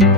ഇന്ന്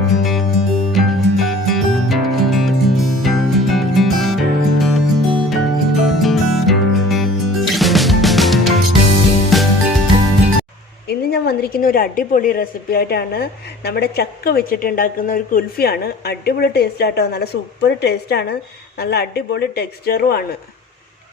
ഞാൻ വന്നിരിക്കുന്ന ഒരു അടിപൊളി റെസിപ്പി ആയിട്ടാണ്. നമ്മുടെ ചക്ക വെച്ചിട്ടുണ്ടാക്കുന്ന ഒരു കുൽഫിയാണ്. അടിപൊളി ടേസ്റ്റ് ആട്ടോ, നല്ല സൂപ്പർ ടേസ്റ്റാണ്, നല്ല അടിപൊളി ടെക്സ്ചറും ആണ്.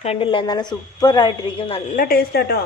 കണ്ടില്ലേ, നല്ല സൂപ്പറായിട്ടിരിക്കും, നല്ല ടേസ്റ്റ് ആട്ടോ.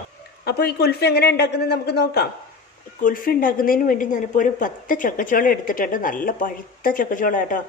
അപ്പോൾ ഈ കുൽഫി എങ്ങനെ ഉണ്ടാക്കുന്നത് നമുക്ക് നോക്കാം. കുൽഫി ഉണ്ടാക്കുന്നതിന് വേണ്ടി ഞാനിപ്പോൾ ഒരു 10 ചക്കച്ചോളം എടുത്തിട്ടുണ്ട്. നല്ല പഴുത്ത ചക്കച്ചോളം ആട്ടോ.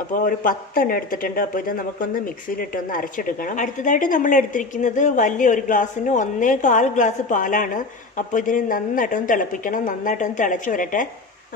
അപ്പോൾ ഒരു 10 എണ്ണം എടുത്തിട്ടുണ്ട്. അപ്പോൾ ഇത് നമുക്കൊന്ന് മിക്സിയിലിട്ടൊന്ന് അരച്ചെടുക്കണം. അടുത്തതായിട്ട് നമ്മൾ എടുത്തിരിക്കുന്നത് വലിയ ഒരു ഗ്ലാസ്സിന് 1.25 ഗ്ലാസ് പാലാണ്. അപ്പോൾ ഇതിന് നന്നായിട്ടൊന്ന് തിളപ്പിക്കണം, നന്നായിട്ടൊന്ന് തിളച്ച് വരട്ടെ.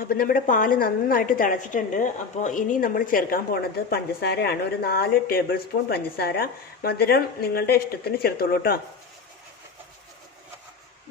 അപ്പോൾ നമ്മുടെ പാല് നന്നായിട്ട് തിളച്ചിട്ടുണ്ട്. അപ്പോൾ ഇനി നമ്മൾ ചേർക്കാൻ പോണത് പഞ്ചസാരയാണ്. ഒരു 4 ടേബിൾ സ്പൂൺ പഞ്ചസാര. മധുരം നിങ്ങളുടെ ഇഷ്ടത്തിന് ചേർത്തോളൂ കേട്ടോ.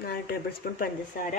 4 ടേബിൾ സ്പൂൺ പഞ്ചസാര.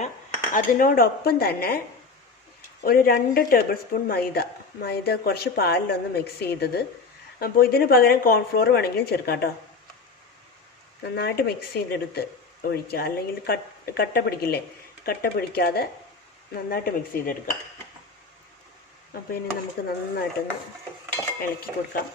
അതിനോടൊപ്പം തന്നെ ഒരു 2 ടേബിൾ സ്പൂൺ മൈദ കുറച്ച് പാലിലൊന്ന് മിക്സ് ചെയ്തത്. അപ്പോൾ ഇതിന് പകരം കോൺഫ്ലോർ വേണമെങ്കിലും ചേർക്കാം കേട്ടോ. നന്നായിട്ട് മിക്സ് ചെയ്തെടുത്ത് ഒഴിക്കുക, അല്ലെങ്കിൽ കട്ട പിടിക്കില്ലേ, കട്ട പിടിക്കാതെ നന്നായിട്ട് മിക്സ് ചെയ്തെടുക്കാം. അപ്പോൾ ഇനി നമുക്ക് നന്നായിട്ടൊന്ന് ഇളക്കി കൊടുക്കാം.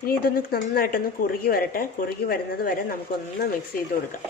ഇനി ഇതൊന്ന് നന്നായിട്ടൊന്ന് കുറുകി വരട്ടെ. കുറുകി വരുന്നത് വരെ നമുക്കൊന്ന് മിക്സ് ചെയ്ത് കൊടുക്കാം.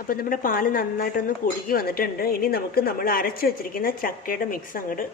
അപ്പോൾ നമ്മുടെ പാല് നന്നായിട്ടൊന്ന് കുറുകി വന്നിട്ടുണ്ട്. ഇനി നമുക്ക് നമ്മൾ അരച്ച് വെച്ചിരിക്കുന്ന ചക്കയുടെ മിക്സ് അങ്ങോട്ട്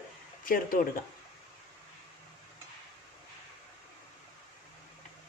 ചേർത്ത് കൊടുക്കാം.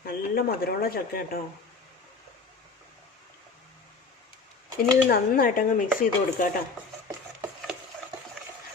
നല്ല മധുരമുള്ള ചക്ക കേട്ടോ. ഇനി ഇത് നന്നായിട്ടങ്ങ് മിക്സ് ചെയ്ത് കൊടുക്കാം കേട്ടോ.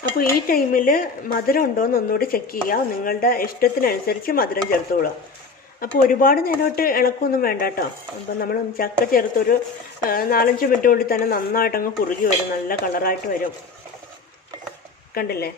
അപ്പോൾ ഈ ടൈമിൽ മധുരം ഉണ്ടോയെന്ന് ഒന്നുകൂടി ചെക്ക് ചെയ്യുക. നിങ്ങളുടെ ഇഷ്ടത്തിനനുസരിച്ച് മധുരം ചേർത്തോളാം. അപ്പോൾ ഒരുപാട് നേരമായിട്ട് ഇളക്കൊന്നും വേണ്ട കേട്ടോ. അപ്പോൾ നമ്മൾ ചക്ക ചേർത്തൊരു 4-5 മിനിറ്റ് കൊണ്ട് തന്നെ നന്നായിട്ടങ്ങ് കുറുകി വരും, നല്ല കളറായിട്ട് വരും. കണ്ടില്ലേ,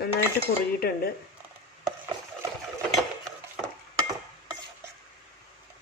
നന്നായിട്ട് കുറുകിയിട്ടുണ്ട്.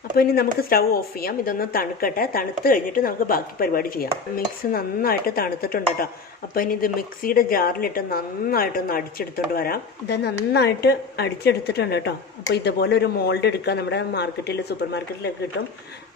അപ്പോൾ ഇനി നമുക്ക് സ്റ്റൗ ഓഫ് ചെയ്യാം. ഇതൊന്ന് തണുക്കട്ടെ. തണുത്ത് കഴിഞ്ഞിട്ട് നമുക്ക് ബാക്കി പരിപാടി ചെയ്യാം. മിക്സ് നന്നായിട്ട് തണുത്തിട്ടുണ്ട് കേട്ടോ. അപ്പോൾ ഇനി ഇത് മിക്സിയുടെ ജാറിലിട്ട് നന്നായിട്ടൊന്ന് അടിച്ചെടുത്തോണ്ട് വരാം. ഇത് നന്നായിട്ട് അടിച്ചെടുത്തിട്ടുണ്ട് കേട്ടോ. അപ്പോൾ ഇതുപോലെ ഒരു മോൾഡ് എടുക്കുക. നമ്മുടെ മാർക്കറ്റിൽ, സൂപ്പർ മാർക്കറ്റിലൊക്കെ കിട്ടും.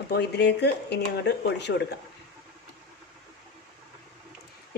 അപ്പോൾ ഇതിലേക്ക് ഇനി അങ്ങോട്ട് ഒഴിച്ചു കൊടുക്കാം.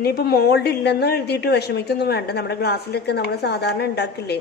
ഇനിയിപ്പോൾ മോൾഡ് ഇല്ലെന്ന് എഴുതിയിട്ട് വിഷമിക്കൊന്നും വേണ്ട. നമ്മുടെ ഗ്ലാസ്സിലൊക്കെ നമ്മൾ സാധാരണ ഉണ്ടാക്കില്ലേ,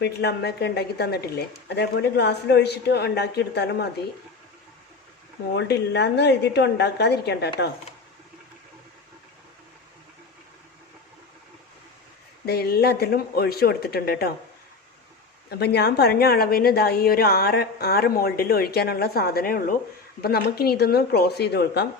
വീട്ടിൽ അമ്മയൊക്കെ ഉണ്ടാക്കി തന്നിട്ടില്ലേ, അതേപോലെ ഗ്ലാസ്സിൽ ഒഴിച്ചിട്ട് ഉണ്ടാക്കിയെടുത്താലും മതി. മോൾഡ് ഇല്ലയെന്ന് എഴുതിയിട്ട് ഉണ്ടാക്കാതിരിക്കണ്ട കേട്ടോ. ഇത് എല്ലാത്തിലും ഒഴിച്ചു കൊടുത്തിട്ടുണ്ട് കേട്ടോ. അപ്പം ഞാൻ പറഞ്ഞ അളവിന് ഇതാ ഈ ഒരു 6 മോൾഡിൽ ഒഴിക്കാനുള്ള സാധനമേ ഉള്ളൂ. അപ്പം നമുക്കിനി ഇതൊന്ന് ക്ലോസ് ചെയ്ത് കൊടുക്കാം.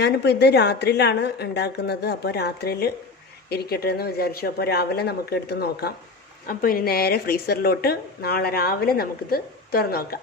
ഞാനിപ്പോൾ ഇത് രാത്രിയിലാണ് ഉണ്ടാക്കുന്നത്. അപ്പോൾ രാത്രിയിൽ ഇരിക്കട്ടെ എന്ന് വിചാരിച്ചു. അപ്പോൾ രാവിലെ നമുക്ക് എടുത്ത് നോക്കാം. അപ്പോൾ ഇനി നേരെ ഫ്രീസറിലോട്ട് നാളെ രാവിലെ നമുക്കിത് തുറന്ന് നോക്കാം.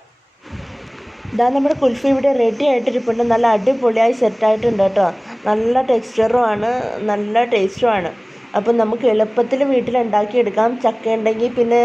ഇതാ നമ്മുടെ കുൽഫി ഇവിടെ റെഡി ആയിട്ടിരിപ്പുണ്ട്. നല്ല അടിപൊളിയായി സെറ്റായിട്ടുണ്ട് കേട്ടോ. നല്ല ടെക്സ്ചറും ആണ്, നല്ല ടേസ്റ്റും ആണ്. അപ്പം നമുക്ക് എളുപ്പത്തിൽ വീട്ടിലുണ്ടാക്കിയെടുക്കാം. ചക്ക ഉണ്ടെങ്കിൽ പിന്നെ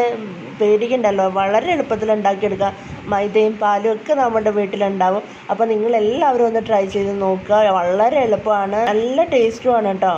പേടിക്കണ്ടല്ലോ, വളരെ എളുപ്പത്തിൽ ഉണ്ടാക്കിയെടുക്കാം. മൈദയും പാലും ഒക്കെ നമ്മുടെ വീട്ടിലുണ്ടാവും. അപ്പോൾ നിങ്ങളെല്ലാവരും ഒന്ന് ട്രൈ ചെയ്ത് നോക്കുക. വളരെ എളുപ്പമാണ്, നല്ല ടേസ്റ്റുമാണ് കേട്ടോ.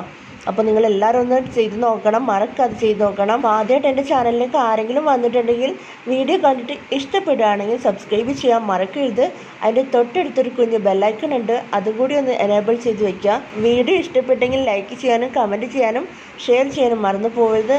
അപ്പോൾ നിങ്ങളെല്ലാവരും ഒന്ന് ചെയ്ത് നോക്കണം, മറക്കാതെ ചെയ്ത് നോക്കണം. ആദ്യമായിട്ട് എൻ്റെ ചാനലിലേക്ക് ആരെങ്കിലും വന്നിട്ടുണ്ടെങ്കിൽ വീഡിയോ കണ്ടിട്ട് ഇഷ്ടപ്പെടുകയാണെങ്കിൽ സബ്സ്ക്രൈബ് ചെയ്യാൻ മറക്കരുത്. അതിൻ്റെ തൊട്ടടുത്തൊരു കുഞ്ഞ് ബെല്ലൈക്കൺ ഉണ്ട്, അതും കൂടി ഒന്ന് എനേബിൾ ചെയ്ത് വയ്ക്കുക. വീഡിയോ ഇഷ്ടപ്പെട്ടെങ്കിൽ ലൈക്ക് ചെയ്യാനും കമൻറ്റ് ചെയ്യാനും ഷെയർ ചെയ്യാനും മറന്നു പോകരുത്.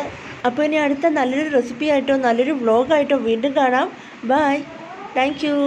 അപ്പോൾ ഇനി അടുത്ത നല്ലൊരു റെസിപ്പി ആയിട്ടോ നല്ലൊരു വ്ളോഗായിട്ടോ വീണ്ടും കാണാം. Bye, thank U.